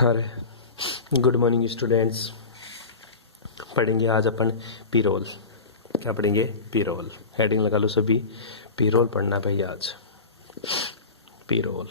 अरे good morning students. पढ़ेंगे आज अपन पीरोल। क्या पढ़ेंगे? पीरोल। हेडिंग लगा लो सभी, पीरोल पढ़ना भाई आज। पीरोल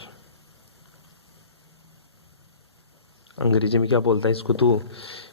अंग्रेजी में क्या बोलता है इसको तू?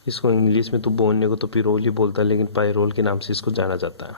इसको इंग्लिश में तू बोलने को तो पीरोल ही बोलता है, लेकिन पायरोल के नाम से इसको जाना जाता है।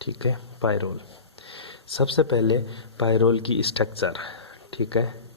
ठीक है, पायरोल। सबसे पहले पायरोल की स्ट्रक्चर। ठीक है,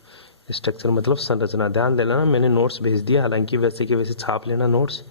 स्ट्रक्चर मतलब संरचना। ध्यान देना, मैंने नोट्स भेज दिया, हालांकि वैसे के वैसे छाप लेना नोट्स,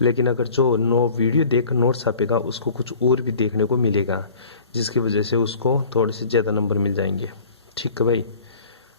लेकिन अगर जो वीडियो देख नोट्स छापेगा उसको कुछ और भी देखने को मिलेगा, जिसकी वजह से उसको थोड़े से ज़्यादा नंबर मिल जाएंगे। ठीक है भाई?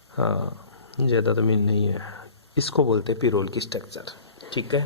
हाँ, ज़्यादा तो मिल नहीं है। इसको बोलते हैं पीरोल की स्ट्रक्चर। ठीक है,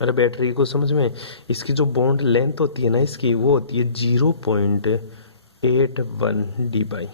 अरे बैटरी को समझ में, इसकी जो बॉन्ड लेंथ होती है ना इसकी, वो होती है 0.81 डी बाई।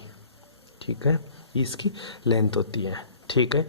ठीक है, इसकी लेंथ होती है। ठीक है,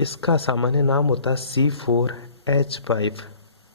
इसका सामान्य नाम होता है C4H5,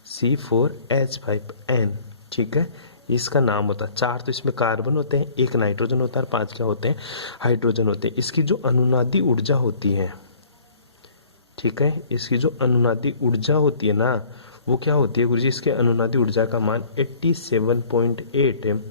C4H5N। ठीक है, इसका नाम होता है। 4 तो इसमें कार्बन होते हैं, 1 नाइट्रोजन होता है और 5 क्या होते हैं? हाइड्रोजन होते हैं। इसकी जो अनुनादी ऊर्जा होती है, ठीक है, इसकी जो अनुनादी ऊर्जा होती है ना, वो क्या होती है गुरुजी? इसके अनुनादी ऊर्जा का मान 87.8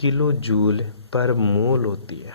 किलो जूल पर मोल होती है।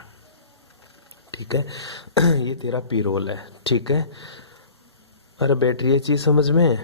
ठीक है, ये तेरा पीरोल है। ठीक है, अरे बैटरी ये चीज समझ में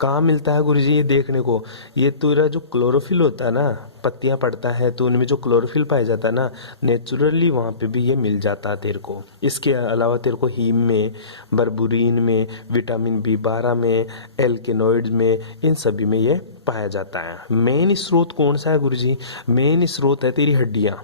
कहाँ मिलता है गुरुजी ये देखने को? ये तेरा जो क्लोरोफिल होता है ना, पत्तियां पड़ता है तो उनमें जो क्लोरोफिल पाया जाता है ना, नेचुरली वहां पे भी ये मिल जाता है तेरे को। इसके अलावा तेरे को हीम में, बर्बुरीन में, विटामिन B12 में, एल्केनॉइड्स में, इन सभी में ये पाया जाता है। मेन स्रोत कौन सा है गुरुजी? मेन स्रोत है तेरी हड्डियां।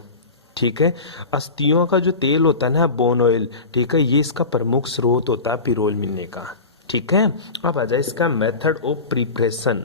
ठीक है, अस्थियों का जो तेल होता है ना, बोन ऑयल, ठीक है, ये इसका प्रमुख स्रोत होता है पिरोल मिलने का। ठीक है, अब आ जाए इसका मेथड ऑफ प्रिपरेशन।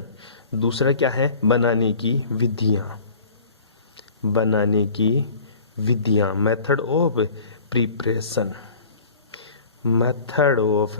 दूसरा क्या है? बनाने की विधियां। बनाने की विधियां, method of preparation, method of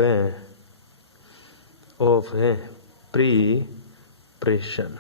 preparation.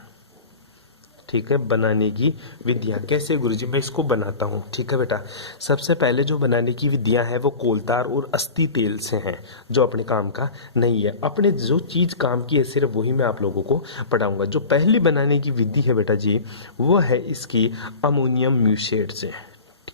ठीक है, बनाने की विधियां कैसे गुरुजी? मैं इसको बनाता हूँ। ठीक है बेटा, सबसे पहले जो बनाने की विधियां हैं वो कोलतार और अस्थि तेल से हैं, जो अपने काम का नहीं है। अपने जो चीज काम की है सिर्फ वही मैं आप लोगों को पढ़ाऊंगा। जो पहली बनाने की विधि है बेटा जी, वो है इसकी अमोनियम म्यूसेट से।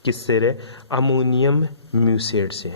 किससे रे? अमोनियम म्यूसेट से।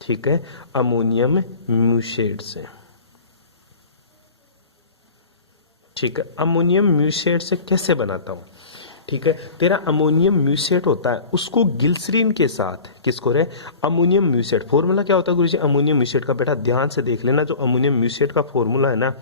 ठीक है, अमोनियम म्यूसेट से। ठीक है, अमोनियम म्यूसेट से कैसे बनाता हूं? ठीक है, तेरा अमोनियम म्यूसेट होता है, उसको ग्लिसरीन के साथ, किसको रे? अमोनियम म्यूसेट। फॉर्मूला क्या होता है गुरुजी अमोनियम म्यूसेट का? बेटा ध्यान से देख लेना, जो अमोनियम म्यूसेट का फॉर्मूला है ना,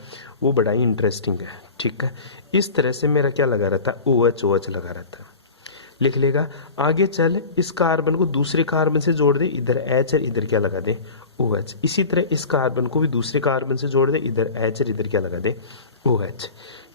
वो बड़ा ही इंटरेस्टिंग है। ठीक है, इस तरह से मेरा क्या लगा रहता है? OH लगा रहता है। लिख लेगा। आगे चल, इस कार्बन को दूसरे कार्बन से जोड़ दे, इधर H और इधर क्या लगा दे? OH। इसी तरह इस कार्बन को भी दूसरे कार्बन से जोड़ दे, इधर H और इधर क्या लगा दे? OH।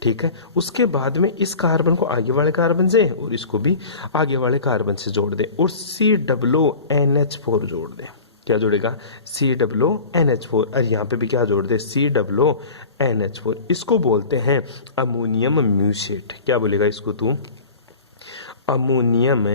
ठीक है, उसके बाद में इस कार्बन को आगे वाले कार्बन से और इसको भी आगे वाले कार्बन से जोड़ दे और COONH4 जोड़ दे। क्या जोड़ेगा? COONH4। और यहाँ पे भी क्या जोड़ दे? COONH4। इसको बोलते हैं अमोनियम म्यूसेट। क्या बोलेगा इसको तू? अमोनियम।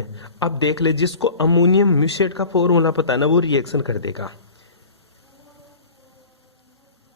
अब देख ले, जिसको अमोनियम म्यूसेट का फॉर्मूला पता है ना, वो रिएक्शन कर देगा।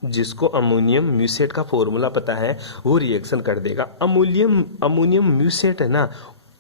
जिसको अमोनियम म्यूसेट का फॉर्मूला पता है वो रिएक्शन कर देगा। अमोनियम म्यूसेट है ना,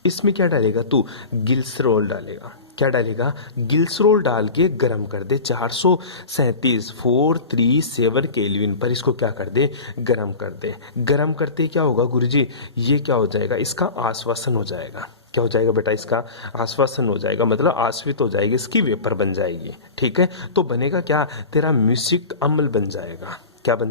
इसमें क्या डालेगा तू? ग्लिसरॉल डालेगा। क्या डालेगा? ग्लिसरॉल डाल के गर्म कर दे 437 केल्विन पर। इसको क्या कर दे? गर्म कर दे। गर्म करते क्या होगा गुरुजी? ये क्या हो जाएगा? इसका आश्वासन हो जाएगा। क्या हो जाएगा बेटा? इसका आश्वासन हो जाएगा, मतलब आश्वित हो जाएगी, इसकी वेपर बन जाएगी। ठीक है, तो बनेगा क्या? तेरा म्यूसिक अम्ल बन जाएगा। क्या बन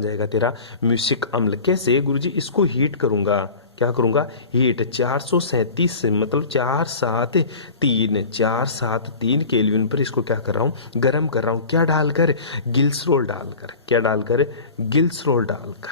जाएगा? तेरा म्यूसिक अम्ल। कैसे गुरुजी? इसको हीट करूंगा। क्या करूंगा? हीट 437 से, मतलब 473 केल्विन पर इसको क्या कर रहा हूं? गर्म कर रहा हूं। क्या डालकर? ग्लिसरॉल डालकर। क्या डालकर? ग्लिसरॉल डालकर।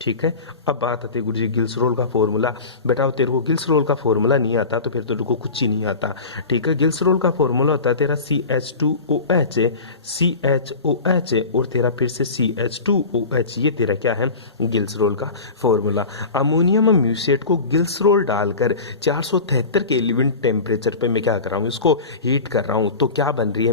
ठीक है। अब बात आती है गुरुजी गिल्सरोल का फॉर्मूला। बेटा तेरे को गिल्सरोल का फॉर्मूला नहीं आता तो फिर तेरे को कुछ ही नहीं आता। ठीक है, गिल्सरोल का फॉर्मूला होता है तेरा CH2OH, CHOH और तेरा फिर से CH2OH। ये तेरा क्या है, गिल्सरोल का फॉर्मूला। अमोनियम म्यूसिएट को गिल्सरोल डालकर 473 केल्विन टेम्परेचर पे मैं क्या कर रहा हूँ, इसको हीट कर रहा हूँ। तो क्या बन रही है,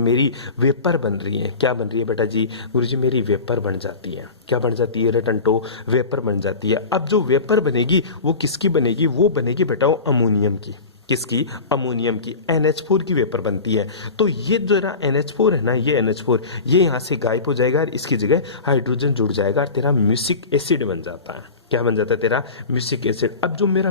मेरी वेपर बन रही है। क्या बन रही है बेटा जी, गुरुजी मेरी वेपर बन जाती है। क्या बन जाती है रे टंटो, वेपर बन जाती है। अब जो वेपर बनेगी वो किसकी बनेगी, वो बनेगी बेटा वो अमोनियम की। किसकी, अमोनियम की। NH4 की वेपर बनती है। तो ये जो NH4 है ना, ये NH4 ये यहाँ से गायब हो जाएगा और इसकी जगह हाइड्रोजन जुड़ जाएगा और तेरा म्यूसिक एसिड बन जाता है। क्या बन जाता है तेरा, म्यूसिक एसिड। अब जो मेरा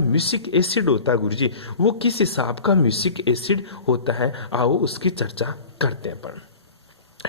म्यूसिक एसिड होता है गुरुजी, वो किस हिसाब का म्यूसिक एसिड होता है, आओ उसकी चर्चा करते हैं अपन।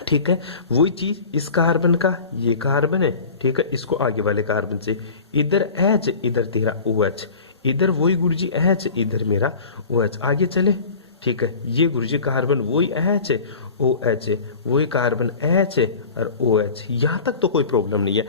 ठीक है, वही चीज इस कार्बन का, ये कार्बन है। ठीक है, इसको आगे वाले कार्बन से इधर H, इधर तेरा OH, इधर वही गुरुजी H, इधर मेरा OH। आगे चले, ठीक है, ये गुरुजी कार्बन वही H है, OH है, वही कार्बन H है और OH। यहां तक तो कोई प्रॉब्लम नहीं है।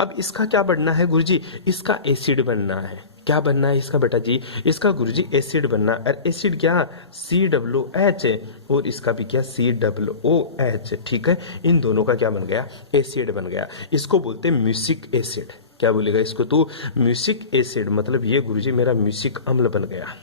अब इसका क्या बनना है गुरुजी, इसका एसिड बनना है। क्या बनना है इसका बेटा जी, इसका गुरुजी एसिड बनना है। और एसिड क्या, COOH है और इसका भी क्या, COOH। ठीक है, इन दोनों का क्या बन गया, एसिड बन गया। इसको बोलते हैं म्यूसिक एसिड। क्या बोलेगा इसको तू, म्यूसिक एसिड। मतलब ये गुरुजी मेरा म्यूसिक अम्ल बन गया,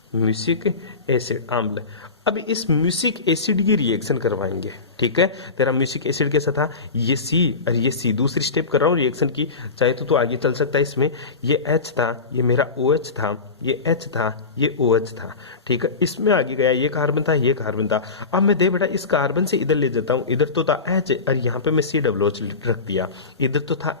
म्यूसिक एसिड अम्ल। अब इस म्यूसिक एसिड की रिएक्शन करवाएंगे। ठीक है, तेरा म्यूसिक एसिड कैसा था, ये C और ये C। दूसरी स्टेप कर रहा हूँ रिएक्शन की, चाहे तो आगे चल सकता है। इसमें ये H था, ये मेरा OH था, ये H था, ये OH था। ठीक है, इसमें आगे गया, ये कार्बन था, ये कार्बन था। अब मैं दे बेटा इस कार्बन से इधर ले जाता हूँ। इधर तो था H और यहाँ पे मैं COOH रख दिया। इधर तो था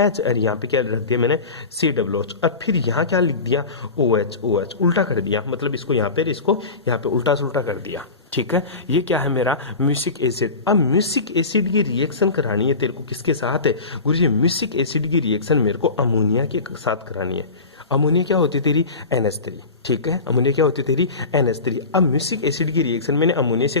H और यहाँ पे क्या रख दिया मैंने, COOH। और फिर यहाँ क्या लिख दिया, OH उल्टा कर दिया। मतलब इसको यहाँ पे, इसको यहाँ पे उल्टा सुल्टा कर दिया। ठीक है, ये क्या है मेरा म्यूसिक एसिड। अब म्यूसिक एसिड की रिएक्शन करानी है तेरे को किसके साथ है गुरुजी, म्यूसिक एसिड की रिएक्शन मेरे को अमोनिया के साथ करानी है। अमोनिया क्या होती है तेरी, NH3। ठीक है, अमोनिया क्या होती है तेरी, NH3। अब म्यूसिक एसिड की रिएक्शन मैंने अमोनिया से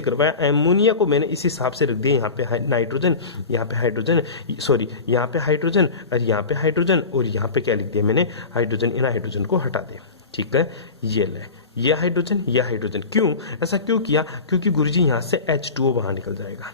करवाया। अमोनिया को मैंने इस हिसाब से रख दिया, यहाँ पे नाइट्रोजन, यहाँ पे हाइड्रोजन, सॉरी यहाँ पे हाइड्रोजन और यहाँ पे हाइड्रोजन और यहाँ पे क्या लिख दिया मैंने, हाइड्रोजन। इन हाइड्रोजन को हटा दिया। ठीक है, ये ले, ये हाइड्रोजन। क्यों ऐसा क्यों किया, क्योंकि गुरुजी यहाँ से H2O बाहर निकल जाएगा।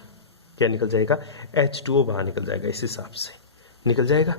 क्या निकल जाएगा, H2O बाहर निकल जाएगा। इस हिसाब से निकल जाएगा।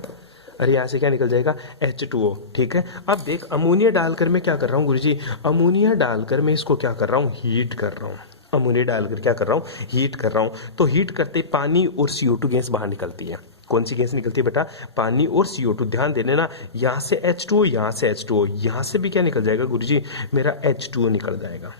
अरे यहाँ से क्या निकल जाएगा, H2O। ठीक है, अब देख अमोनिया डालकर मैं क्या कर रहा हूँ गुरुजी, अमोनिया डालकर मैं इसको क्या कर रहा हूँ, हीट कर रहा हूँ। अमोनिया डालकर क्या कर रहा हूँ, हीट कर रहा हूँ। तो हीट करते पानी और CO2 गैस बाहर निकलती है। कौन सी गैस निकलती है बेटा, पानी और CO2। ध्यान देने ना, यहाँ से H2O, यहाँ से H2O, यहाँ से भी क्या निकल जाएगा गुरुजी, मेरा H2O निकल जाएगा।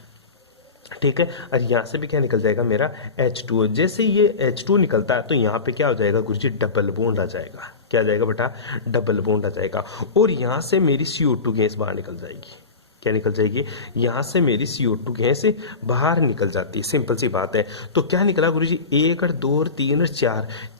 ठीक है, और यहाँ से भी क्या निकल जाएगा, मेरा H2O। जैसे ये H2O निकलता है तो यहाँ पे क्या हो जाएगा गुरुजी, डबल बॉन्ड आ जाएगा। क्या आ जाएगा बेटा, डबल बॉन्ड आ जाएगा। और यहाँ से मेरी CO2 गैस बाहर निकल जाएगी। क्या निकल जाएगी, यहाँ से मेरी CO2 गैस बाहर निकल जाती है। सिंपल सी बात है। तो क्या निकला गुरुजी, 1 और 2 और 3 और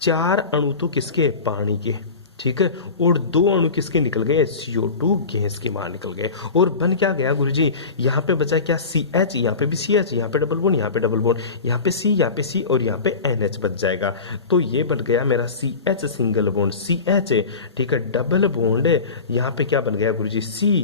4 अणु तो किसके, पानी के। ठीक है, और 2 अणु किसके निकल गए, CO2 गैस के बाहर निकल गए। और बन क्या गया गुरुजी, यहाँ पे बचा क्या, CH, यहाँ पे भी CH, यहाँ पे डबल बॉन्ड, यहाँ पे डबल बॉन्ड, यहाँ पे C, यहाँ पे C और यहाँ पे NH बच जाएगा। तो ये बन गया मेरा CH सिंगल बॉन्ड, CH है। ठीक है, डबल बॉन्ड है। यहाँ पे क्या बन गया गुरुजी,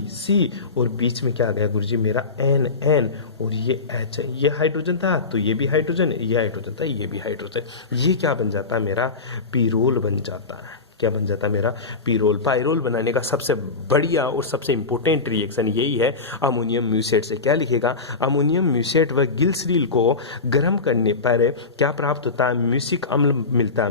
C और बीच में क्या आ गया गुरुजी, मेरा N और ये H है। ये हाइड्रोजन था तो ये भी हाइड्रोजन, ये हाइड्रोजन था, ये भी हाइड्रोजन। ये क्या बन जाता है मेरा, पीरोल बन जाता है। क्या बन जाता है मेरा, पीरोल। पाइरोल बनाने का सबसे बढ़िया और सबसे इंपॉर्टेंट रिएक्शन यही है अमोनियम म्यूसिएट से। क्या लिखेगा, अमोनियम म्यूसिएट व गिल्सरील को गर्म करने पर क्या प्राप्त होता है, म्यूसिक अम्ल मिलता है।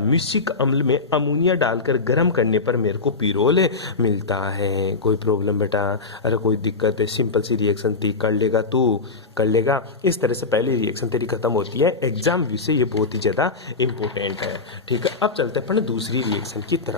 म्यूसिक अम्ल में अमोनिया डालकर गर्म करने पर मेरे को पीरोल मिलता है। कोई प्रॉब्लम बेटा, अरे कोई दिक्कत है, सिंपल सी रिएक्शन थी, कर लेगा तू, कर लेगा। इस तरह से पहली रिएक्शन तेरी खत्म होती है। एग्जाम व्यू से ये बहुत ही ज्यादा इंपॉर्टेंट है। ठीक है, अब चलते हैं अपन दूसरी रिएक्शन की तरफ।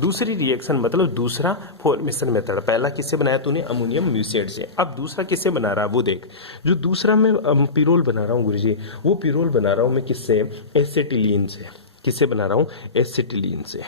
दूसरी रिएक्शन मतलब दूसरा फॉर्मेशन मेथड। पहला किससे बनाया तूने, अमोनियम म्यूसिएट से। अब दूसरा किससे बना रहा है वो देख। जो दूसरा मैं पिरोल बना रहा हूँ गुरुजी, वो पिरोल बना रहा हूँ मैं किससे, एसिटिलीन से। किससे बना रहा हूँ, एसिटिलीन से,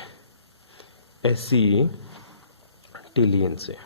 एसिटिलीन से।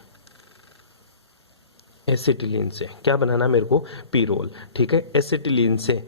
एसिटिलीन से क्या बनाना मेरे को, पिरोल। ठीक है, एसिटिलीन से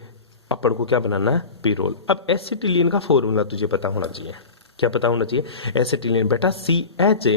अपन को क्या बनाना है, पिरोल। अब एसिटिलीन का फॉर्मूला तुझे पता होना चाहिए। क्या पता होना चाहिए? एसिटिलीन बेटा CH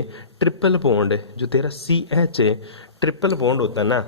ट्रिपल बॉन्ड, जो तेरा CH ट्रिपल बॉन्ड होता है ना,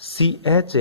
CH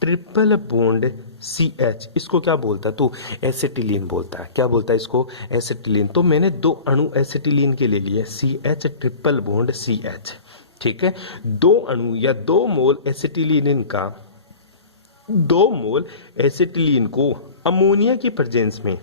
ट्रिपल बॉन्ड CH, इसको क्या बोलता है तू? एसिटिलीन बोलता है। क्या बोलता है इसको? एसिटिलीन। तो मैंने दो अणु एसिटिलीन के ले लिए, CH ट्रिपल बॉन्ड CH, ठीक है। दो अणु या 2 मोल एसिटिलीन का, 2 मोल एसिटिलीन को अमोनिया की प्रेजेंस में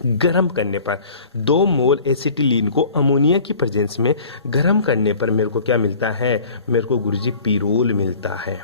गर्म करने पर, 2 मोल एसिटिलीन को अमोनिया की प्रेजेंस में गर्म करने पर मेरे को क्या मिलता है? मेरे को गुरुजी पीरोल मिलता है।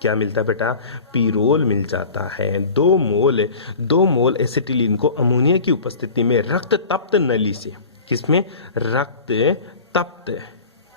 क्या मिलता है बेटा? पीरोल मिल जाता है। 2 मोल एसिटिलीन को अमोनिया की उपस्थिति में रक्त तप्त नली से, किसमें? रक्त तप्त,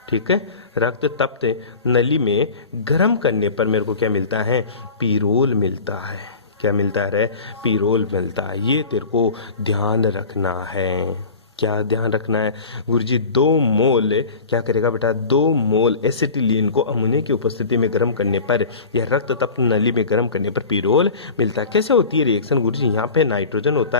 ठीक है, रक्त तप्त नली में गर्म करने पर मेरे को क्या मिलता है? पीरोल मिलता है। क्या मिलता है रे? पीरोल मिलता है। ये तेरे को ध्यान रखना है। क्या ध्यान रखना है गुरुजी? 2 मोल क्या करेगा बेटा? 2 मोल एसिटिलीन को अमोनिया की उपस्थिति में गर्म करने पर या रक्त तप्त नली में गर्म करने पर पीरोल मिलता है। कैसे होती है रिएक्शन गुरुजी? यहाँ पे नाइट्रोजन होता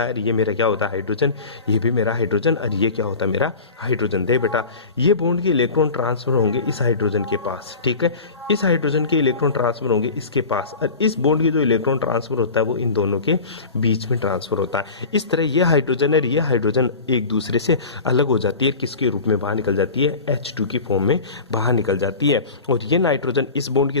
है, ये मेरा क्या होता है? हाइड्रोजन। ये भी मेरा हाइड्रोजन, और ये क्या होता है? मेरा हाइड्रोजन। दे बेटा, ये बॉन्ड के इलेक्ट्रॉन ट्रांसफर होंगे इस हाइड्रोजन के पास, ठीक है। इस हाइड्रोजन के इलेक्ट्रॉन ट्रांसफर होंगे इसके पास, और इस बॉन्ड के जो इलेक्ट्रॉन ट्रांसफर होता है वो इन दोनों के बीच में ट्रांसफर होता है। इस तरह ये हाइड्रोजन और ये हाइड्रोजन एक दूसरे से अलग हो जाती है, किसके रूप में बाहर निकल जाती है? H2 की फॉर्म में बाहर निकल जाती है। और ये नाइट्रोजन इस बॉन्ड के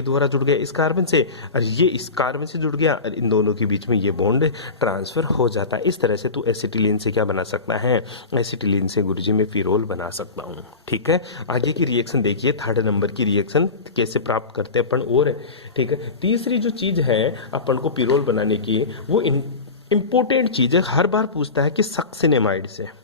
द्वारा जुड़ गया इस कार्बन से, और ये इस कार्बन से जुड़ गया, और इन दोनों के बीच में ये बॉन्ड ट्रांसफर हो जाता है। इस तरह से तू एसिटिलीन से क्या बना सकता है? एसिटिलीन से गुरुजी मैं फिरोल बना सकता हूँ, ठीक है। आगे की रिएक्शन देखिए, 3rd नंबर की रिएक्शन कैसे प्राप्त करते हैं अपन, और ठीक है। तीसरी जो चीज है अपन को पिरोल बनाने की, वो इंपॉर्टेंट चीज है, हर बार पूछता है कि सक्सिनेमाइड से।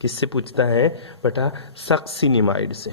किससे पूछता है बेटा? सक्सिनेमाइड से।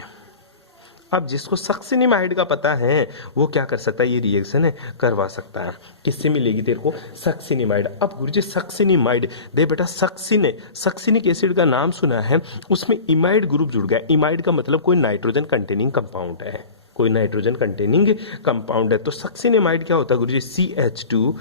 अब जिसको सक्सिनेमाइड का पता है वो क्या कर सकता है? ये रिएक्शन है करवा सकता है। किससे मिलेगी तेरे को? सक्सिनेमाइड। अब गुरुजी सक्सिनेमाइड दे बेटा, सक्सिनिक एसिड का नाम सुना है, उसमें इमाइड ग्रुप जुड़ गया। इमाइड का मतलब कोई नाइट्रोजन कंटेनिंग कंपाउंड है, कोई नाइट्रोजन कंटेनिंग कंपाउंड है। तो सक्सिनेमाइड क्या होता है गुरुजी? CH2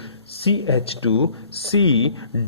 C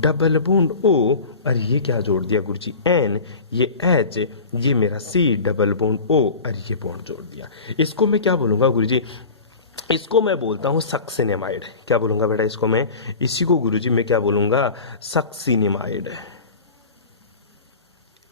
double bond O, और ये क्या जोड़ दिया गुरुजी? N, ये H, ये मेरा C डबल बॉन्ड O, और ये बॉन्ड जोड़ दिया। इसको मैं क्या बोलूंगा गुरुजी? इसको मैं बोलता हूं सक्सिनेमाइड। क्या बोलूंगा बेटा इसको मैं? इसी को गुरुजी मैं क्या बोलूंगा? सक्सिनेमाइड,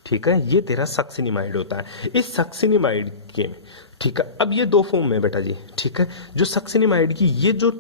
ठीक है। ये तेरा सक्सिनेमाइड होता है। इस सक्सिनेमाइड के, ठीक है, अब ये 2 फॉर्म में बेटा जी, ठीक है। जो सक्सिनेमाइड की ये जो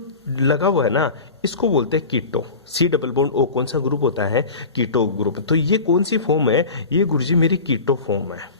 लगा हुआ है ना, इसको बोलते हैं keto. C double bond O कौन सा ग्रुप होता है? Keto group. तो ये कौन सी फॉर्म है? ये गुरुजी मेरी कीटो फॉर्म है।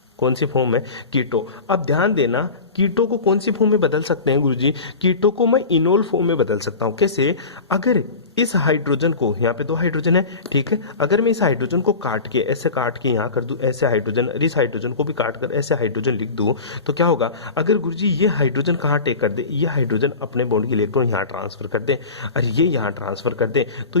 कौन सी फॉर्म है? कीटो। अब ध्यान देना, कीटो को कौन सी फॉर्म में बदल सकते हैं गुरुजी? कीटो को मैं इनोल फॉर्म में बदल सकता हूं। कैसे? अगर इस हाइड्रोजन को, यहाँ पे 2 हाइड्रोजन है, ठीक है, अगर मैं इस हाइड्रोजन को काट के ऐसे काट के यहाँ कर दूं ऐसे हाइड्रोजन, और इस हाइड्रोजन को भी काट कर ऐसे हाइड्रोजन लिख दूं, तो क्या होगा? अगर गुरुजी ये हाइड्रोजन कहाँ टेक कर दे, ये हाइड्रोजन अपने बॉन्ड के इलेक्ट्रॉन यहाँ ट्रांसफर कर दे, और ये यहाँ ट्रांसफर कर दे, तो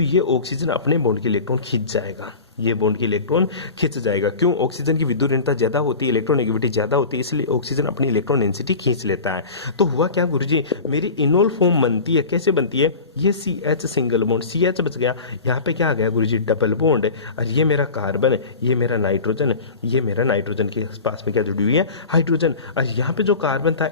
ये ऑक्सीजन अपने बॉन्ड के इलेक्ट्रॉन खींच जाएगा। ये बॉन्ड की इलेक्ट्रॉन खींच जाएगा। क्यों? ऑक्सीजन की विद्युत ऋणता ज्यादा होती है, इलेक्ट्रोनेगेटिविटी ज्यादा होती है, इसलिए ऑक्सीजन अपनी इलेक्ट्रॉन डेंसिटी खींच लेता है। तो हुआ क्या गुरुजी? मेरी इनोल फॉर्म बनती है। कैसे बनती है? ये CH सिंगल बॉन्ड, CH बच गया, यहाँ पे क्या आ गया गुरुजी? डबल बॉन्ड, और ये मेरा कार्बन, ये मेरा नाइट्रोजन, ये मेरा नाइट्रोजन के पास में क्या जुड़ी हुई है? हाइड्रोजन, और यहाँ पे जो कार्बन था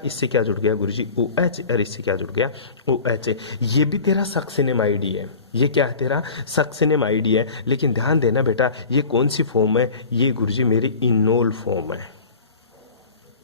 इससे क्या जुड़ गया गुरुजी? OH, और इससे क्या जुड़ गया? OH। ये भी तेरा सक्सिनेमाइड ही है। ये क्या है? तेरा सक्सिनेमाइड ही है। लेकिन ध्यान देना बेटा, ये कौन सी फॉर्म है? ये गुरुजी मेरी इनोल फॉर्म है।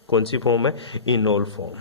कौन सी फॉर्म है? Enol form.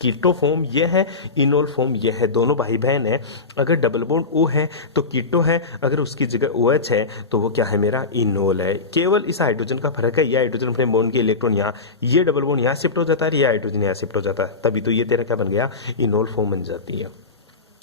कीटो फॉर्म ये है, इनोल फॉर्म ये है, दोनों भाई बहन है। अगर डबल बॉन्ड O है तो कीटो है, अगर उसकी जगह OH है तो वो क्या है? मेरा इनोल है। केवल इस हाइड्रोजन का फर्क है, ये हाइड्रोजन अपने बॉन्ड के इलेक्ट्रॉन यहाँ, ये डबल बॉन्ड यहाँ शिफ्ट हो जाता है, ये हाइड्रोजन यहाँ शिफ्ट हो जाता है, तभी तो ये तेरा क्या बन गया? इनोल फॉर्म बन जाती है।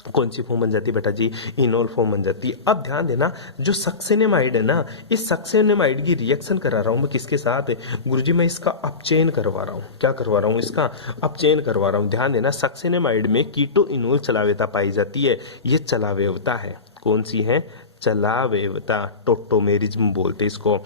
कौन सी फॉर्म बन जाती है बेटा जी? इनोल फॉर्म बन जाती है। अब ध्यान देना, जो सक्सिनेमाइड है ना, इस सक्सिनेमाइड की रिएक्शन करा रहा हूं मैं किसके साथ? गुरुजी मैं इसका अपचयन करवा रहा हूं। क्या करवा रहा हूं? इसका अपचयन करवा रहा हूं। ध्यान देना, सक्सिनेमाइड में कीटो इनोल चलावेता पाई जाती है। ये चलावेवता है। कौन सी है? चलावेवता, टोटोमेरिज्म बोलते इसको।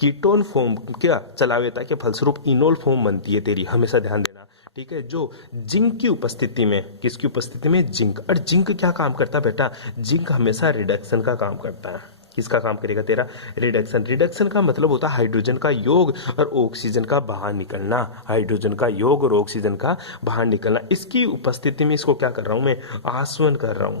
कीटोन फॉर्म क्या चलावेता के फलस्वरूप इनोल फॉर्म बनती है तेरी, हमेशा ध्यान देना। ठीक है, जो जिंक की उपस्थिति में, किसकी उपस्थिति में, जिंक। और जिंक क्या काम करता है बेटा, जिंक हमेशा रिडक्शन का काम करता है। किसका काम करेगा तेरा, रिडक्शन। रिडक्शन का मतलब होता है हाइड्रोजन का योग और ऑक्सीजन का बाहर निकलना, हाइड्रोजन का योग और ऑक्सीजन का बाहर निकलना। इसकी उपस्थिति में इसको क्या कर रहा हूं मैं, आसवन कर रहा हूं।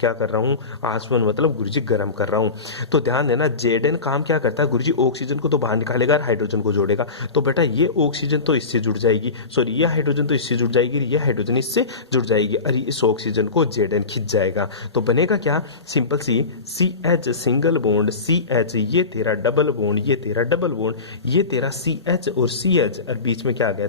क्या कर रहा हूं, आसवन मतलब गुरुजी गर्म कर रहा हूं। तो ध्यान देना, जेडन काम क्या करता है गुरुजी, ऑक्सीजन को तो बाहर निकालेगा और हाइड्रोजन को जोड़ेगा। तो बेटा ये ऑक्सीजन तो इससे जुड़ जाएगी, सॉरी ये हाइड्रोजन तो इससे जुड़ जाएगी, ये हाइड्रोजन इससे जुड़ जाएगी और इस ऑक्सीजन को जेडन खींच जाएगा। तो बनेगा क्या, सिंपल सी CH सिंगल बॉन्ड CH, ये तेरा डबल बॉन्ड, ये तेरा डबल बॉन्ड, ये तेरा CH और CH और बीच में क्या आ गया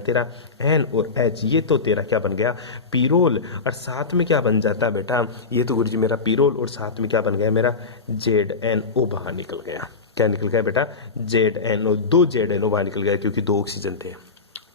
तेरा N और H, ये तो तेरा क्या बन गया, पीरोल। और साथ में क्या बन जाता है बेटा, ये तो गुरुजी मेरा पीरोल और साथ में क्या बन गया मेरा ZNO बाहर निकल गया। क्या निकल गया बेटा, ZNO, 2 ZNO बाहर निकल गया क्योंकि 2 ऑक्सीजन थे।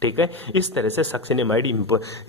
ठीक है, इस तरह से सक्सिनेमाइड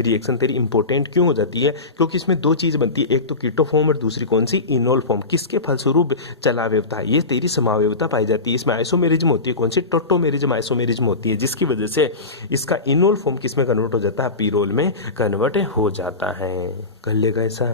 रिएक्शन तेरी इंपॉर्टेंट क्यों हो जाती है, क्योंकि इसमें 2 चीज बनती है, एक तो कीटो फॉर्म और दूसरी कौन सी, इनोल फॉर्म। किसके फलस्वरूप चलावयवता, ये तेरी समावयवता पाई जाती है। इसमें आइसोमेरिज्म होती है, कौन सी, टोटोमेरिज्म आइसोमेरिज्म होती है, जिसकी वजह से इसका इनोल फॉर्म किसमें कन्वर्ट हो जाता है, पीरोल में कन्वर्ट हो जाता है। कर लेगा ऐसा,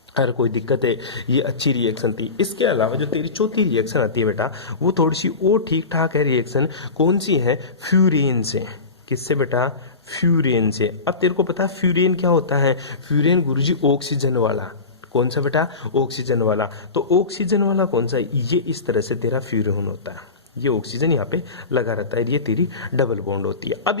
अगर कोई दिक्कत है, ये अच्छी रिएक्शन थी। इसके अलावा जो तेरी चौथी रिएक्शन आती है बेटा, वो थोड़ी सी और ठीक ठाक है रिएक्शन, कौन सी है, फ्यूरेन से। किससे बेटा, फ्यूरेन से। अब तेरे को पता है फ्यूरेन क्या होता है, फ्यूरेन गुरुजी ऑक्सीजन वाला, कौन सा बेटा, ऑक्सीजन वाला। तो ऑक्सीजन वाला कौन सा, ये इस तरह से तेरा फ्यूरेन होता है, ये ऑक्सीजन यहाँ पे लगा रहता है, ये तेरी डबल बॉन्ड होती है। अब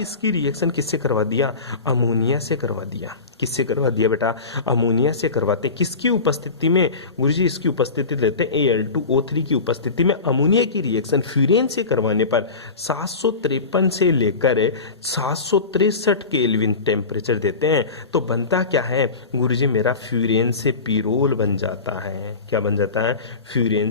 इसकी रिएक्शन किससे करवा दिया, अमोनिया से करवा दिया। किससे करवा दिया बेटा, अमोनिया से करवाते। किसकी उपस्थिति में गुरुजी, इसकी उपस्थिति लेते हैं Al2O3 की उपस्थिति में अमोनिया की रिएक्शन फ्यूरेन से करवाने पर 753 से लेकर 763 केल्विन टेम्परेचर देते हैं। तो बनता क्या है गुरुजी, मेरा फ्यूरेन से पीरोल बन जाता है। क्या बन जाता है, फ्यूरेन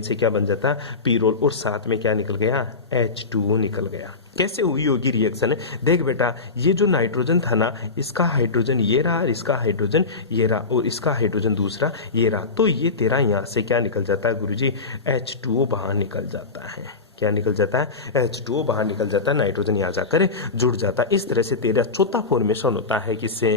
से क्या बन जाता है, पीरोल, और साथ में क्या निकल गया, H2O निकल गया। कैसे हुई होगी रिएक्शन, देख बेटा, ये जो नाइट्रोजन था ना, इसका हाइड्रोजन ये रहा, इसका हाइड्रोजन ये रहा, और इसका हाइड्रोजन दूसरा ये रहा। तो ये तेरा यहाँ से क्या निकल जाता है गुरुजी, H2O बाहर निकल जाता है। क्या निकल जाता है, H2O बाहर निकल जाता है, नाइट्रोजन यहाँ जाकर जुड़ जाता है। इस तरह से तेरा चौथा फॉर्मेशन होता है किससे,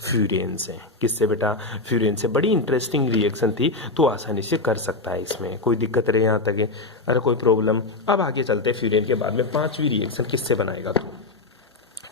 फ्यूरेन से। किससे बेटा, फ्यूरेन से। बड़ी इंटरेस्टिंग रिएक्शन थी, तो आसानी से कर सकता है, इसमें कोई दिक्कत रहे यहाँ तक है, अरे कोई प्रॉब्लम। अब आगे चलते हैं, फ्यूरेन के बाद में 5वीं रिएक्शन किससे बनाएगा तू।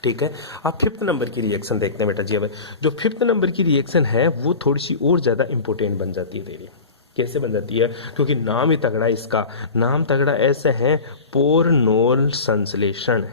ठीक है, अब 5th नंबर की रिएक्शन देखते हैं बेटा जी। अब जो 5th नंबर की रिएक्शन है वो थोड़ी सी और ज्यादा इंपॉर्टेंट बन जाती है तेरी। कैसे बन जाती है, क्योंकि नाम ही तगड़ा, इसका नाम तगड़ा ऐसे है, पोरनोल संश्लेषण।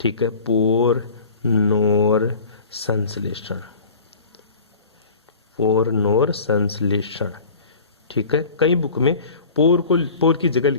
ठीक है, पोरनोर संश्लेषण, पोरनोर संश्लेषण। ठीक है, कई बुक में पोर की जगह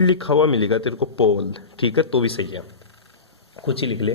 लिखा हुआ मिलेगा तेरे को पोल, ठीक है, तो भी सही है, कुछ ही लिख ले,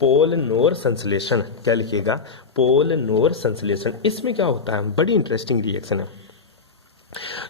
पोलनोर संश्लेषण। क्या लिखेगा, पोलनोर संश्लेषण। इसमें क्या होता है, बड़ी इंटरेस्टिंग रिएक्शन है।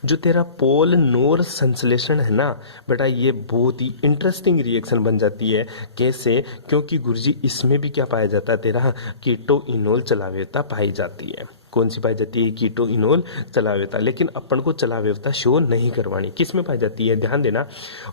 जो तेरा पोलनोर संश्लेषण है ना बेटा, ये बहुत ही इंटरेस्टिंग रिएक्शन बन जाती है। कैसे, क्योंकि गुरुजी इसमें भी क्या पाया जाता है तेरा, कीटो इनोल चलावयता पाई जाती है। कौन सी पाई जाती है, कीटो इनोल चलावयता। लेकिन अपन को चलावयता शो नहीं करवानी। किस में पाई जाती है, ध्यान देना,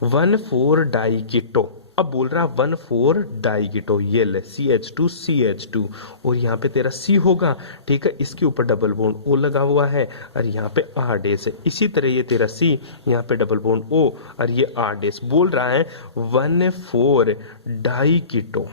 1,4 डाई कीटो। अब बोल रहा 1,4 डाई कीटो, ये ले CH2 और यहाँ पे तेरा C होगा। ठीक है, इसके ऊपर डबल बॉन्ड O लगा हुआ है और यहाँ पे R डैश है। इसी तरह ये तेरा C, यहाँ पे डबल बॉन्ड O और ये R डैश। बोल रहा है 1,4 डाई कीटो,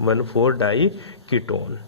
1,4 डाई कीटोन।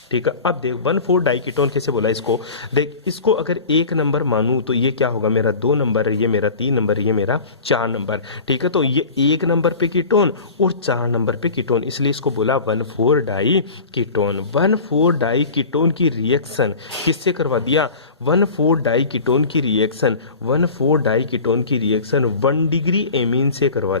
ठीक है, अब देख 1,4 डाइकीटोन कैसे बोला इसको, देख इसको अगर 1 नंबर मानूं तो ये क्या होगा, मेरा 2 नंबर, ये मेरा 3 नंबर, ये मेरा 4 नंबर। ठीक है, तो ये 1 नंबर पे कीटोन और 4 नंबर पे कीटोन, इसलिए इसको बोला 1,4 डाइकीटोन। 1,4 डाइकीटोन की रिएक्शन किससे करवा दिया, 1,4 डाइकीटोन की रिएक्शन, 1,4 डाइकीटोन की रिएक्शन 1 डिग्री एमीन से करवा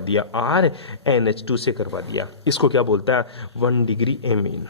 दिया, RNH2 से करवा दिया। इसको क्या बोलता है, 1 डिग्री एमीन।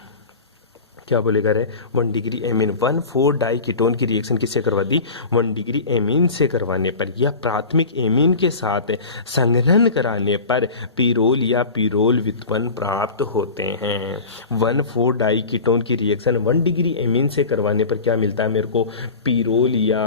क्या बोलेगा रे 1 डिग्री एमीन 1,4 डाई कीटोन की रिएक्शन किससे करवा दी 1 डिग्री एमीन से करवाने पर या प्राथमिक एमीन के साथ संघनन कराने पर पीरोल या पीरोल व्युत्पन्न प्राप्त होते हैं। 1,4 डाई कीटोन की रिएक्शन 1 डिग्री एमीन से करवाने पर क्या मिलता है मेरे को पीरोल या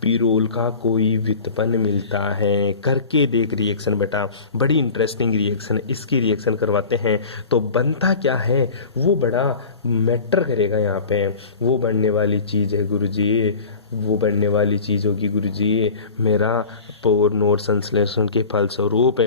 पीरोल का कोई व्युत्पन्न मिलता है। करके देख रिएक्शन बेटा, बड़ी इंटरेस्टिंग रिएक्शन है। इसकी रिएक्शन करवाते हैं तो बनता क्या है वो बड़ा मैटर करेगा। यहाँ पे वो बनने वाली चीज है गुरुजी, वो बनने वाली चीज होगी गुरुजी मेरा पोर नोर संश्लेषण के फलस्वरूप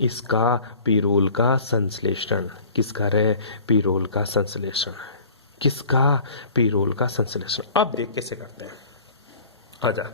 इसका पीरोल का संश्लेषण। किसका रे पीरोल का संश्लेषण, किसका पीरोल का संश्लेषण। अब देख कैसे करते हैं, आजा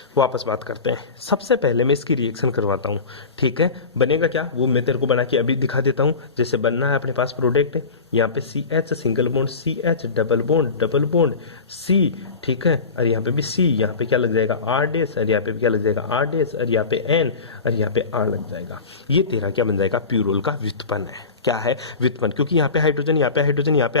वापस बात करते हैं। सबसे पहले मैं इसकी रिएक्शन करवाता हूँ, ठीक है। बनेगा क्या वो मैं तेरे को बना के अभी दिखा देता हूँ। जैसे बनना है अपने पास प्रोडक्ट, यहाँ पे CH single bond CH double bond C, ठीक है। और यहाँ पे भी C, यहाँ पे क्या लग जाएगा R डैश, और यहाँ पे भी क्या लग जाएगा R डैश, और यहाँ पे N, और यहाँ पे R लग जाएगा। ये तेरा क्या बन जाएगा प्यूरोल का व्युत्पन्न है। क्या है व्युत्पन्न, क्योंकि यहाँ पे हाइड्रोजन, यहाँ पे हाइड्रोजन, यहाँ पे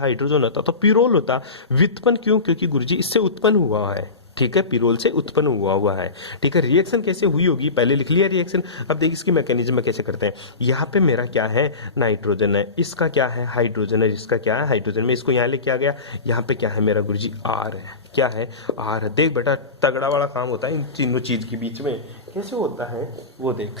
हाइड्रोजन होता तो प्यूरोल होता। व्युत्पन्न क्यों, क्योंकि गुरुजी इससे उत्पन्न हुआ है, ठीक है, पिरोल से उत्पन्न हुआ है, ठीक है। रिएक्शन कैसे हुई होगी पहले लिख लिया रिएक्शन। अब देख इसकी मैकेनिज्म में कैसे करते हैं। यहाँ पे मेरा क्या है नाइट्रोजन है, इसका क्या है हाइड्रोजन है, इसका क्या है हाइड्रोजन में इसको यहाँ लेके आ गया। यहाँ पे क्या है मेरा गुरुजी R है, क्या है R है। देख बेटा तगड़ा वाला काम होता है इन तीनों चीज के बीच में। कैसे होता है वो देख,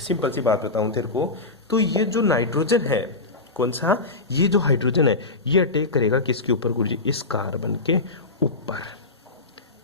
सिंपल सी बात बताऊं तेरे को। तो ये जो नाइट्रोजन है, कौन सा, ये जो हाइड्रोजन है ये अटैक करेगा किसके ऊपर गुरुजी, इस कार्बन के ऊपर,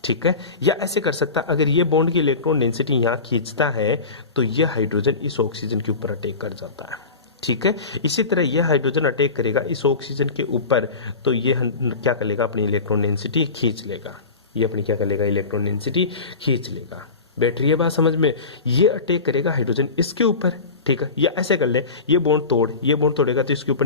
ठीक है। या ऐसे कर सकता, अगर ये बॉन्ड की इलेक्ट्रॉन डेंसिटी यहाँ खींचता है तो ये हाइड्रोजन इस ऑक्सीजन के ऊपर अटैक कर जाता है, ठीक है। इसी तरह ये हाइड्रोजन अटैक करेगा इस ऑक्सीजन के ऊपर तो ये क्या कर लेगा अपनी इलेक्ट्रॉन डेंसिटी खींच लेगा, ये अपनी क्या कर लेगा इलेक्ट्रॉन डेंसिटी खींच लेगा। बैटरी है बात समझ में। ये अटैक करेगा हाइड्रोजन इसके ऊपर, ठीक है। या ऐसे कर ले, ये बॉन्ड तोड़, ये बॉन्ड तोड़ेगा तो इसके ऊपर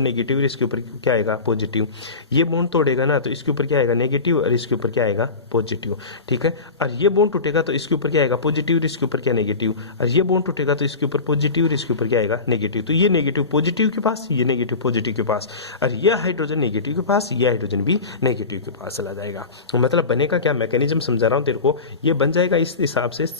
नेगेटिव और इसके ऊपर क्या आएगा पॉजिटिव। ये बॉन्ड तोड़ेगा ना तो इसके ऊपर क्या आएगा नेगेटिव और इसके ऊपर क्या आएगा पॉजिटिव, ठीक है। और ये बॉन्ड टूटेगा तो इसके ऊपर क्या आएगा पॉजिटिव और इसके ऊपर क्या नेगेटिव, और ये बॉन्ड टूटेगा तो इसके ऊपर पॉजिटिव और इसके ऊपर क्या आएगा नेगेटिव। तो ये नेगेटिव पॉजिटिव के पास, ये नेगेटिव पॉजिटिव के पास, और ये हाइड्रोजन नेगेटिव के पास, ये हाइड्रोजन भी नेगेटिव के पास चला जाएगा। मतलब बनेगा क्या, मैकेनिज्म समझा रहा हूं तेरे को। ये बन जाएगा इस हिसाब से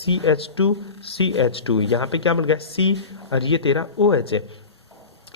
CH2 यहाँ पे क्या बन गया C, और ये तेरा OH है।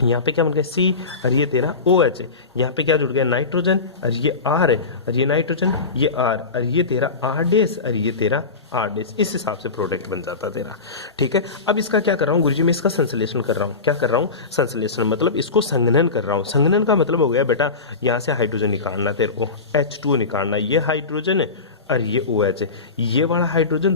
यहाँ पे क्या बन गया C, और ये तेरा OH है। यहाँ पे क्या जुड़ गया नाइट्रोजन, और ये R है, और ये नाइट्रोजन, ये R, और ये तेरा R डैश, और ये तेरा R डैश। इस हिसाब से प्रोडक्ट बन जाता तेरा, ठीक है। अब इसका क्या कर रहा हूँ गुरुजी, मैं इसका संश्लेषण कर रहा हूँ। क्या कर रहा हूँ संश्लेषण, मतलब इसको संघनन कर रहा हूँ। संघनन का मतलब हो गया बेटा यहाँ से हाइड्रोजन निकालना, तेरे को H2 निकालना। ये हाइड्रोजन है और ये OH है, ये वाला हाइड्रोजन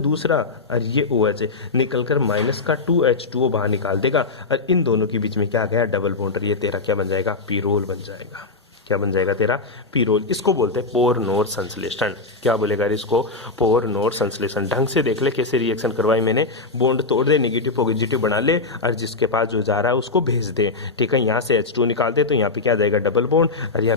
दूसरा और ये OH है, निकलकर माइनस का 2H2O बाहर निकाल देगा, और इन दोनों के बीच में क्या गया डबल बॉन्ड। ये तेरा क्या बन जाएगा पीरोल बन जाएगा। क्या बन जाएगा तेरा पीरोल। इसको बोलते हैं पोर नोर संश्लेषण। क्या बोलेगा इसको पोर नोर संश्लेषण। ढंग से देख ले कैसे रिएक्शन करवाई मैंने। बॉन्ड तोड़ दे, नेगेटिव पॉजिटिव बना ले, और जिसके पास जो जा रहा है उसको भेज दे, ठीक है। यहाँ से H2 निकाल दे तो यहाँ पे क्या जाएगा डबल बॉन्ड, और यहाँ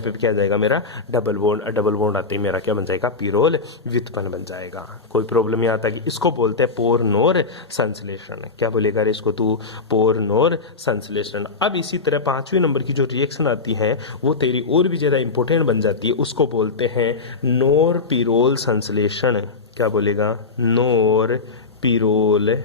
पे क्या जाएगा मेरा डबल बॉन्ड, और डबल बॉन्ड आते ही मेरा क्या बन जाएगा पीरोल व्युत्पन्न बन जाएगा। कोई प्रॉब्लम नहीं आता कि इसको बोलते हैं पोर नोर संश्लेषण। क्या बोलेगा रे इसको तू पोर नोर संश्लेषण। अब इसी तरह 5वें नंबर की जो रिएक्शन आती है वो तेरी और भी ज्यादा इंपॉर्टेंट बन जाती है। उसको बोलते हैं नोर पीरोल संश्लेषण। क्या बोलेगा नोर पीरोल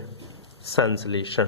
संश्लेषण,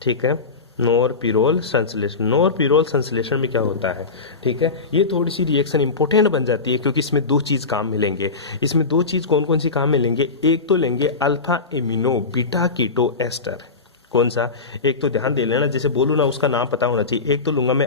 ठीक है। नोर पीरोल संश्लेषण। नोर पीरोल संश्लेषण में क्या होता है, ठीक है। ये थोड़ी सी रिएक्शन इंपॉर्टेंट बन जाती है क्योंकि इसमें दो चीज काम मिलेंगे। इसमें दो चीज कौन कौन सी काम मिलेंगे, एक तो लेंगे alpha amino beta keto ester. कौन सा, एक तो ध्यान दे लेना, जैसे बोलूँ ना उसका नाम पता होना चाहिए। एक तो लूंगा मैं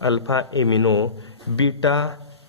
alpha amino beta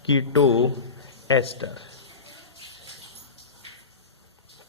keto ester,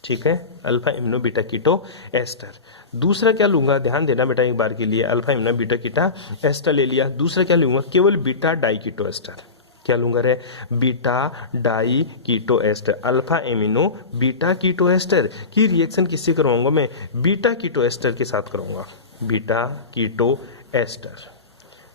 ठीक है। Alpha amino beta keto ester. दूसरा क्या लूंगा, ध्यान देना बेटा एक बार के लिए। अल्फा एमिनो बीटा कीटा एस्टर ले लिया। दूसरा क्या लूंगा, केवल बीटा डाई कीटो एस्टर। क्या लूंगा रे beta di keto ester. Alpha amino beta keto ester की रिएक्शन किससे करवाऊंगा मैं, बीटा कीटो एस्टर के साथ कराऊंगा, बीटा कीटो एस्टर,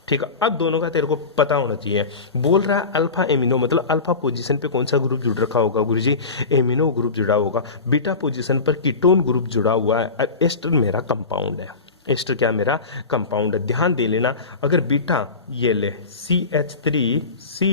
ठीक है। अब दोनों का तेरे को पता होना चाहिए। बोल रहा है अल्फा एमिनो मतलब अल्फा पोजीशन पे कौन सा ग्रुप जुड़ रखा होगा गुरुजी, एमिनो ग्रुप जुड़ा होगा। बीटा पोजीशन पर कीटोन ग्रुप जुड़ा हुआ है, और एस्टर मेरा कंपाउंड है। एस्टर क्या मेरा कंपाउंड है। ध्यान दे लेना, अगर बीटा ये ले CH3C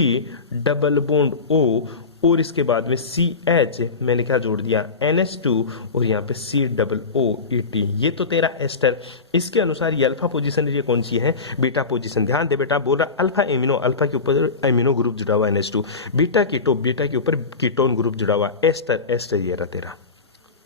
डबल बॉन्ड O और इसके बाद में CH मैंने क्या जोड़ दिया NH2 और यहाँ पे COOET, ये तो तेरा एस्टर। इसके अनुसार ये अल्फा पोजीशन ये कौन सी है, बीटा पोजीशन। ध्यान दे बेटा, बोल रहा अल्फा एमिनो, अल्फा के ऊपर एमिनो ग्रुप जुड़ा हुआ NH2, बीटा कीटो, बीटा के ऊपर कीटोन ग्रुप जुड़ा हुआ एस्टर, एस्टर ये रहा तेरा।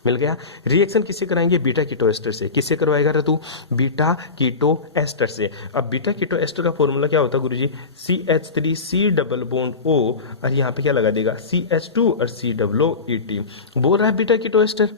मिल गया। रिएक्शन किससे कराएंगे, बीटा कीटो एस्टर से। किससे करवाएगा रे तू, बीटा कीटो एस्टर से। अब बीटा कीटो एस्टर का फॉर्मूला क्या होता है गुरुजी, CH3C डबल बॉन्ड O और यहाँ पे क्या लगा देगा CH2 और COOET। बोल रहा है बीटा कीटो एस्टर,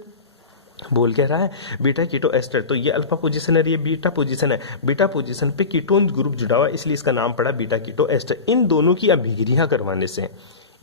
बोल क्या रहा है बीटा कीटो एस्टर। तो ये अल्फा पोजीशन है, ये बीटा पोजीशन है। बीटा पोजीशन पे कीटोन ग्रुप जुड़ा हुआ, इसलिए इसका नाम पड़ा बीटा कीटो एस्टर। इन दोनों की अभिक्रिया करवाने से,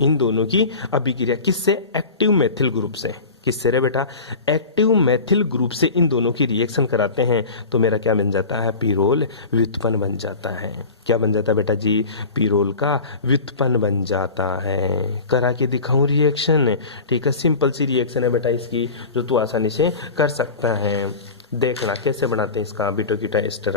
इन दोनों की अभिक्रिया किससे, एक्टिव मेथिल ग्रुप से। किससे रे बेटा, एक्टिव मेथिल ग्रुप से इन दोनों की रिएक्शन कराते हैं तो मेरा क्या बन जाता है, पीरोल व्युत्पन्न बन जाता है। क्या बन जाता है बेटा जी, पीरोल का व्युत्पन्न बन जाता है। करा के दिखाऊं रिएक्शन, ठीक है, सिंपल सी रिएक्शन है बेटा इसकी, जो तू आसानी से कर सकता है। देखना कैसे बनाते हैं इसका बीटा कीटो एस्टर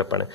अपन।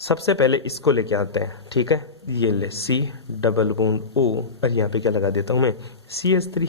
सबसे पहले इसको लेके आते हैं, ठीक है, ये ले C डबल बॉन्ड O और यहाँ पे क्या लगा देता हूं मैं CH3,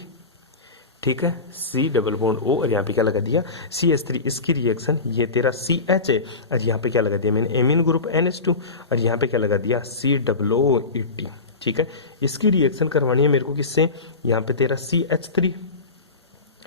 ठीक है, C डबल बॉन्ड O और यहाँ पे क्या लगा दिया CH3। इसकी रिएक्शन ये तेरा CH है और यहाँ पे क्या लगा दिया मैंने एमीन ग्रुप NH2 और यहाँ पे क्या लगा दिया COOET, ठीक है। इसकी रिएक्शन करवानी है मेरे को किससे, यहाँ पे तेरा CH3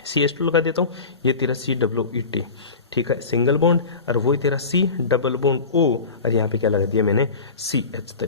CH2 लगा देता हूँ, ये तेरा COOET, ठीक है, सिंगल बॉन्ड और वही तेरा C डबल बॉन्ड O और यहाँ पे क्या लगा दिया मैंने CH3,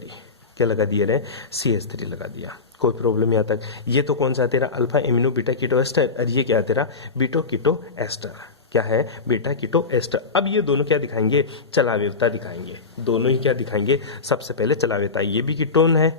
क्या लगा दिया रे CH3 लगा दिया। कोई प्रॉब्लम यहाँ तक। ये तो कौन सा तेरा alpha amino beta keto ester और ये क्या है तेरा बीटा कीटो एस्टर, क्या है बीटा कीटो एस्टर। अब ये दोनों क्या दिखाएंगे, चलावेवता दिखाएंगे। दोनों ही क्या दिखाएंगे, सबसे पहले चलावेवता। ये भी कीटोन है,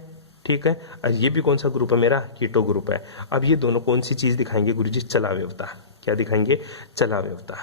ठीक है, और ये भी कौन सा ग्रुप है मेरा, कीटो ग्रुप है। अब ये दोनों कौन सी चीज दिखाएंगे गुरुजी, चलावेवता। क्या दिखाएंगे, चलावेवता।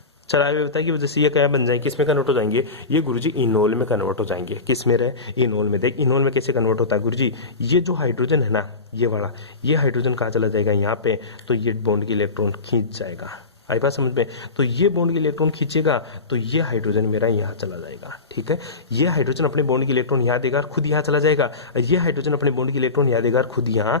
चलावेवता की वजह से ये क्या बन जाएंगे, किस में कन्वर्ट हो जाएंगे, ये गुरुजी इनोल में कन्वर्ट हो जाएंगे। किस में रहे, इनोल में। देख इनोल में कैसे कन्वर्ट होता है गुरुजी, ये जो हाइड्रोजन है ना, ये वाला, ये हाइड्रोजन कहाँ चला जाएगा, यहाँ पे, तो ये बॉन्ड की इलेक्ट्रॉन खींच जाएगा। आई बात समझ में, तो ये बॉन्ड की इलेक्ट्रॉन खींचेगा तो ये हाइड्रोजन मेरा यहाँ चला जाएगा, ठीक है। ये हाइड्रोजन अपने बॉन्ड की इलेक्ट्रॉन यहाँ देगा और खुद यहाँ चला जाएगा, ये हाइड्रोजन अपने बॉन्ड की इलेक्ट्रॉन यहाँ देगा और खुद यहाँ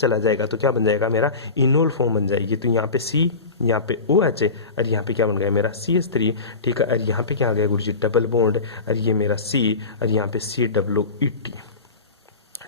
चला जाएगा। तो क्या बन जाएगा मेरा इनोल फॉर्म बन जाएगी। तो यहाँ पे C, यहाँ पे OH और यहाँ पे क्या बन गया मेरा CH3, ठीक है, और यहाँ पे क्या आ गया गुरुजी डबल बॉन्ड और ये मेरा C और यहाँ पे COOET,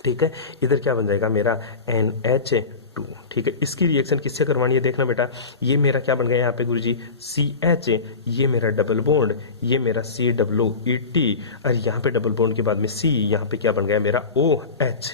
ठीक है। इधर क्या बन जाएगा मेरा NH2, ठीक है। इसकी रिएक्शन किससे करवानी है देखना बेटा, ये मेरा क्या बन गया यहाँ पे गुरुजी CH, ये मेरा डबल बॉन्ड, ये मेरा COOET और यहाँ पे डबल बॉन्ड के बाद में C, यहाँ पे क्या बन गया मेरा OH,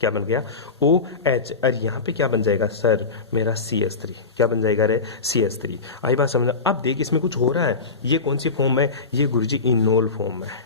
क्या बन गया OH और यहाँ पे क्या बन जाएगा सर मेरा CH3, क्या बन जाएगा रे CH3। आई बात समझ। अब देख इसमें कुछ हो रहा है, ये कौन सी फॉर्म है, ये गुरुजी इनोल फॉर्म है।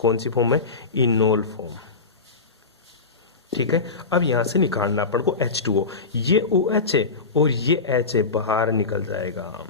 कौन सी फॉर्म है, इनोल फॉर्म, ठीक है। अब यहां से निकालना पड़ को H2O, ये OH है और ये H है, बाहर निकल जाएगा,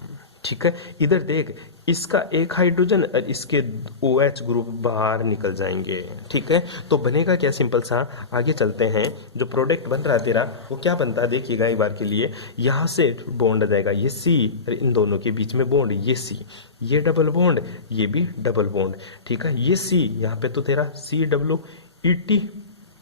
ठीक है। इधर देख इसका एक हाइड्रोजन और इसके OH ग्रुप बाहर निकल जाएंगे, ठीक है। तो बनेगा क्या, सिंपल सा, आगे चलते हैं। जो प्रोडक्ट बन रहा है तेरा वो क्या बनता है देखिएगा एक बार के लिए। यहाँ से बॉन्ड आ जाएगा, ये C और इन दोनों के बीच में बॉन्ड, ये C, ये डबल बॉन्ड, ये भी डबल बॉन्ड, ठीक है। ये C यहाँ पे तो तेरा COOET,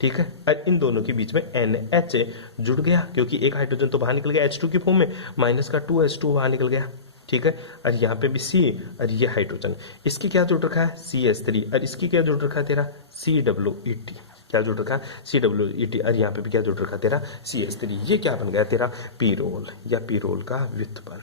ठीक है, और इन दोनों के बीच में NH जुड़ गया क्योंकि एक हाइड्रोजन तो बाहर निकल गया H2 की फॉर्म में, माइनस का 2H2 बाहर निकल गया, ठीक है। और यहाँ पे भी C और ये हाइड्रोजन, इसकी क्या जुड़ रखा है CH3 और इसकी क्या जुड़ रखा है तेरा COOET, क्या जुड़ रखा है COOET और यहाँ पे भी क्या जुड़ रखा है तेरा CH3। ये क्या बन गया तेरा पीरोल या पीरोल का व्युत्पन्न,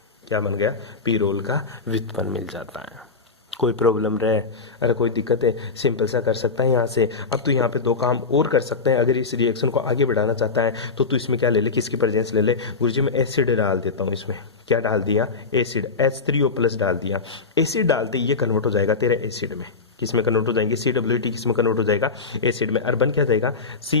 क्या बन गया पीरोल का व्युत्पन्न मिल जाता है। कोई प्रॉब्लम रहे, अरे कोई दिक्कत है, सिंपल सा कर सकता है यहाँ से। अब तो यहाँ पे दो काम और कर सकते हैं, अगर इस रिएक्शन को आगे बढ़ाना चाहता है तो तू इसमें क्या ले ले, किसकी प्रेजेंस ले ले गुरुजी, मैं एसिड डाल देता हूँ इसमें। क्या डाल दिया, एसिड, H3O+ डाल दिया। एसिड डालते ये कन्वर्ट हो जाएगा तेरे एसिड में, किस में कन्वर्ट हो जाएंगे COOET, किस में कन्वर्ट हो जाएगा एसिड में। और बन क्या जाएगा C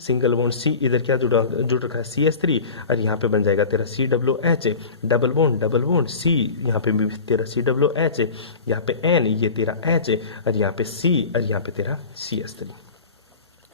सिंगल बॉन्ड C, इधर क्या जुड़ रखा है CH3 और यहाँ पे बन जाएगा तेरा COOH, डबल बॉन्ड C, यहाँ पे भी तेरा COOH, यहाँ पे N, ये तेरा H और यहाँ पे C और यहाँ पे तेरा CH3,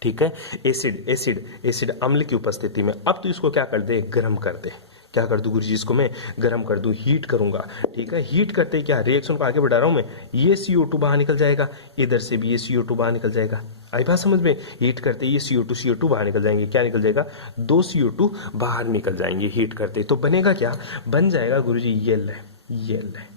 ठीक है। एसिड अम्ल की उपस्थिति में। अब तो इसको क्या कर दे, गर्म कर दे। क्या कर दूं गुरुजी, इसको मैं गर्म कर दूं, हीट करूंगा। ठीक है, हीट करते ही क्या रिएक्शन को आगे बढ़ा रहा हूं मैं, ये CO2 बाहर निकल जाएगा, इधर से भी ये CO2 बाहर निकल जाएगा। आई बात समझ में, हीट करते ही ये CO2 बाहर निकल जाएंगे, क्या निकल जाएगा, 2 CO2 बाहर निकल जाएंगे हीट करते। तो बनेगा क्या, बन जाएगा गुरुजी ये ले, ये ले,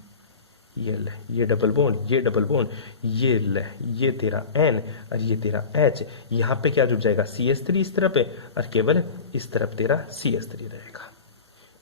ये ले, ये डबल बॉन्ड, ये डबल बॉन्ड, ये ले, ये तेरा N और ये तेरा H। यहाँ पे क्या जुड़ जाएगा, CH3 इस तरफ है और केवल इस तरफ तेरा CH3 रहेगा।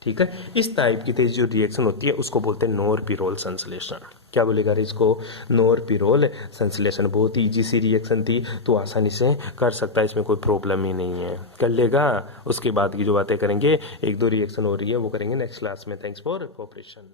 ठीक है, इस टाइप की तेज जो रिएक्शन होती है उसको बोलते हैं नॉर-पिरोल संश्लेषण। क्या बोलेगा इसको, नॉर-पिरोल संश्लेषण। बहुत ही इजी सी रिएक्शन थी, तो आसानी से कर सकता है, इसमें कोई प्रॉब्लम ही नहीं है, कर लेगा। उसके बाद की जो बातें करेंगे, 1-2 रिएक्शन हो रही है वो करेंगे नेक्स्ट क्लास में। Thanks for cooperation.